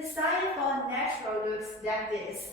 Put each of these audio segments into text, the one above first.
The sign for natural looks like this.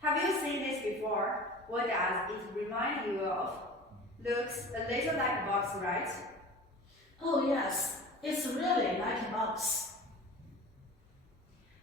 Have you seen this before? What does it remind you of? Looks a little like a box, right? Oh yes, it's really like a box.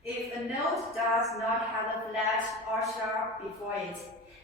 If a note does not have a flat or sharp before it,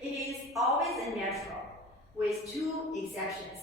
it is always a natural, with two exceptions.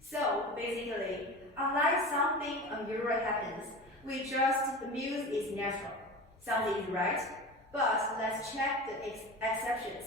So basically, unlike something unusual happens, we just muse is natural. Something is right, but let's check the exceptions.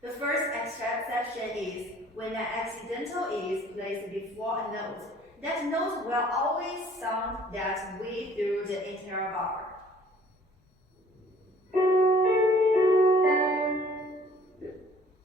The first exception is when an accidental is placed before a note. That note will always sound that way through the entire bar.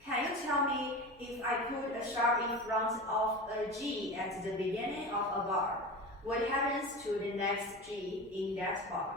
Can you tell me if I put a sharp in front of a G at the beginning of a bar, what happens to the next G in that bar?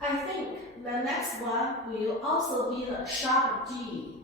I think the next one will also be a sharp G.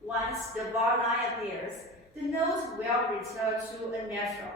Once the bar line appears, the note will return to a natural,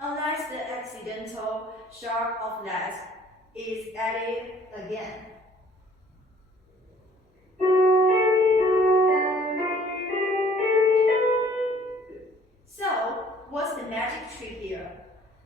unless the accidental sharp of that is added again. So, what's the magic trick here?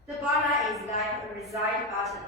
The bar line is like a reset button.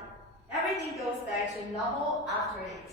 Everything goes back to normal after it.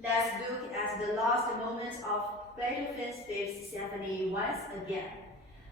Let's look at the last moment of Beethoven's Fifth Symphony once again.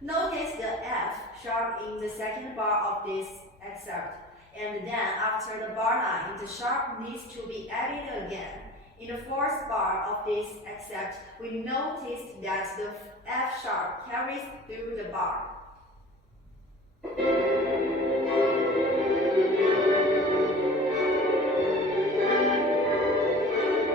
Notice the F sharp in the second bar of this excerpt, and then after the bar line, the sharp needs to be added again. In the fourth bar of this excerpt, we noticed that the F sharp carries through the bar.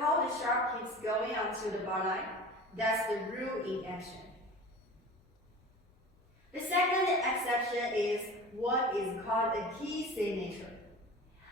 How the sharp keeps going onto the bar line? That's the rule in action. The second exception is what is called a key signature.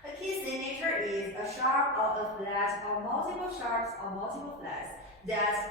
A key signature is a sharp or a flat or multiple sharps or multiple flats that's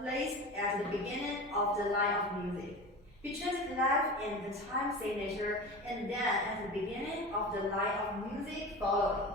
placed at the beginning of the line of music, between the clef and the time signature, and then at the beginning of the line of music following.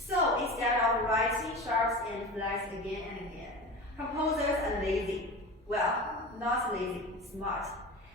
So instead of writing sharps and flats again and again, composers are lazy. Well, not lazy, smart.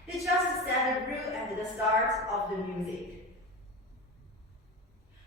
They just set the rule at the start of the music.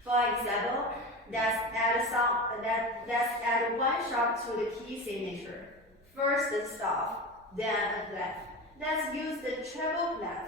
For example, let's add one sharp to the key signature. First a stop, then a clef. Let's use the treble clef,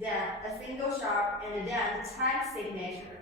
then a single sharp, and then the time signature.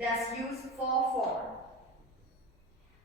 Let's use 4/4.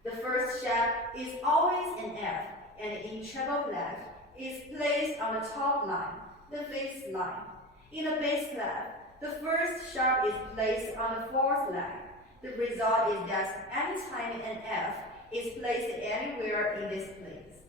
The first sharp is always an F, and in treble clef, is placed on the top line, the fifth line. In the bass clef, the first sharp is placed on the fourth line. The result is that anytime an F is placed anywhere in this place,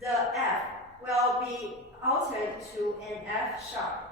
the F will be altered to an F sharp.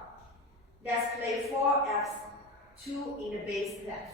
Let's play 4 Fs, 2 in the bass clef.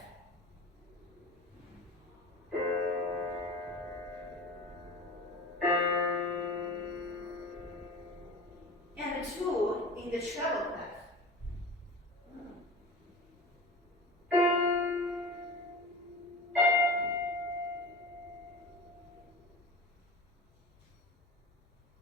And 2 in the treble clef.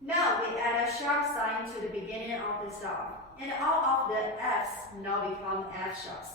Now we add a sharp sign to the beginning of the song, and all of the Fs now become F sharps.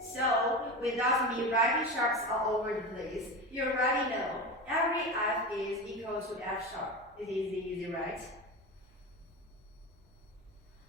So, without me writing sharps all over the place, you already know every F is equal to F sharp. It is easy, right?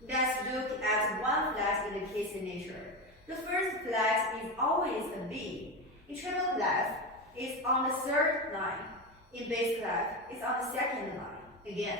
Let's look at one flat in the key signature. The first flat is always a B. In treble clef, it's on the third line. In bass clef, it's on the second line. Again,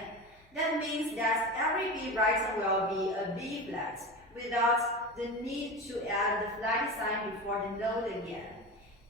that means that every B written will be a B flat, without the need to add the flat sign before the note again.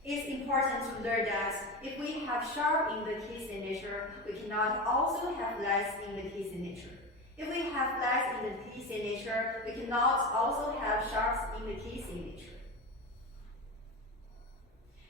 It's important to learn that if we have sharp in the key signature, we cannot also have less in the key signature. If we have less in the key signature, we cannot also have sharps in the key signature.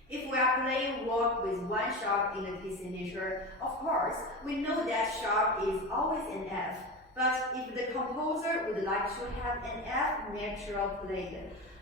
If we are playing work with one sharp in the key signature, of course, we know that sharp is always an F. But if the composer would like to have an F natural played,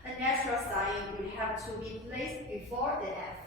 a natural sign would have to be placed before the F.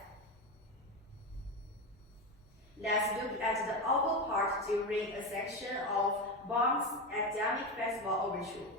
Let's look at the oboe part during a section of Bach's Academic Festival Overture.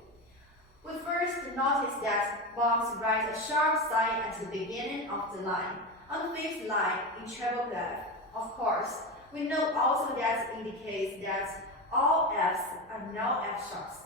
We first notice that Bach writes a sharp sign at the beginning of the line, on the fifth line in treble clef. Of course, we know also that indicates that all Fs are now F sharps.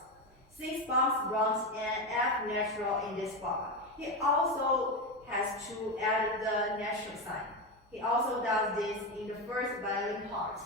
Since Bach writes an F natural in this spot, he also has to add the natural sign. He also does this in the first violin part.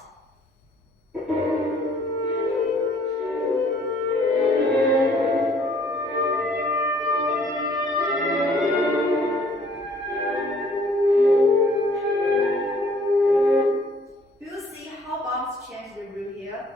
Do you see how Bach changed the rule here?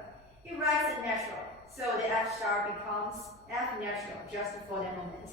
He writes a natural, so the F sharp becomes F natural just for the moment.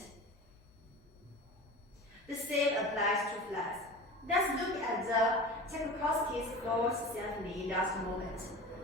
The same applies to flats. Let's look at the Tchaikovsky's Fourth Symphony in that moment.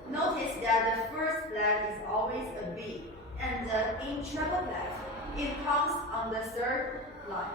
Notice that the first flat is always a B, and in treble clef, it comes on the third line.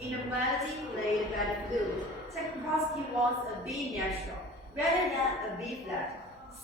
In the melody played by the flute, Tchaikovsky wants a B natural rather than a B flat,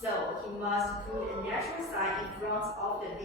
so he must put a natural sign in front of the B.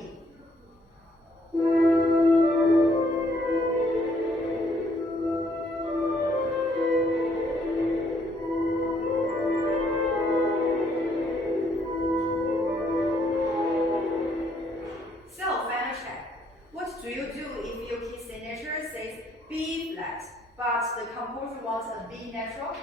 Do you do if your key signature says B flat, but the composer wants a B natural?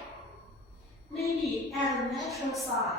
Maybe add a natural sign.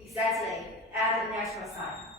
Exactly, add a natural sign.